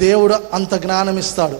దేవుడు అంత జ్ఞానం ఇస్తాడు.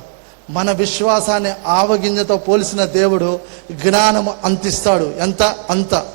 మన విశ్వాసాన్ని ఆవగింజతో పోల్చిన దేవుడు జ్ఞానము అంతిస్తాడు. ఎంత? అంత.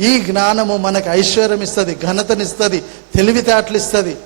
ఈ జ్ఞానము మనకు ఐశ్వర్యం ఇస్తుంది, ఘనతనిస్తుంది, తెలివితేటలు ఇస్తుంది,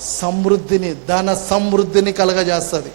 సమృద్ధిని, ధన సమృద్ధిని కలగజేస్తుంది.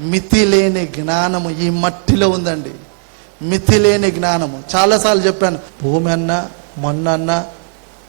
మితి లేని జ్ఞానము ఈ మట్టిలో ఉందండి. మితి లేని జ్ఞానము. చాలాసార్లు చెప్పాను, భూమి అన్నా, మన్నన్నా,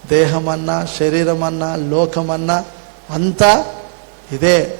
దేహమన్నా, శరీరమన్నా, లోకమన్నా అంతా ఇదే.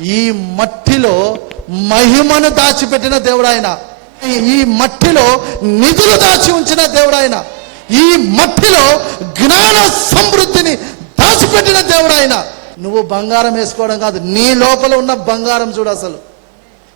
ఈ మట్టిలో మహిమను దాచిపెట్టిన దేవుడు ఆయన. ఈ మట్టిలో నిధులు దాచి ఉంచిన దేవుడు ఆయన. ఈ మట్టిలో జ్ఞాన సమృద్ధిని దాచిపెట్టిన దేవుడు ఆయన. నువ్వు బంగారం వేసుకోవడం కాదు, నీ లోపల ఉన్న బంగారం చూడు. అసలు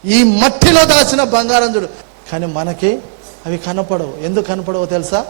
ఈ మట్టిలో దాచిన బంగారం చూడు. కానీ మనకి అవి కనపడవు. ఎందుకు కనపడవో తెలుసా?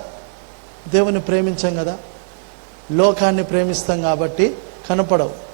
దేవుని ప్రేమించాం కదా, లోకాన్ని ప్రేమిస్తాం కాబట్టి కనపడవు.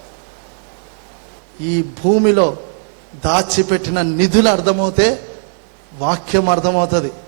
ఈ భూమిలో దాచిపెట్టిన నిధులు అర్థమవుతే వాక్యం అర్థమవుతుంది.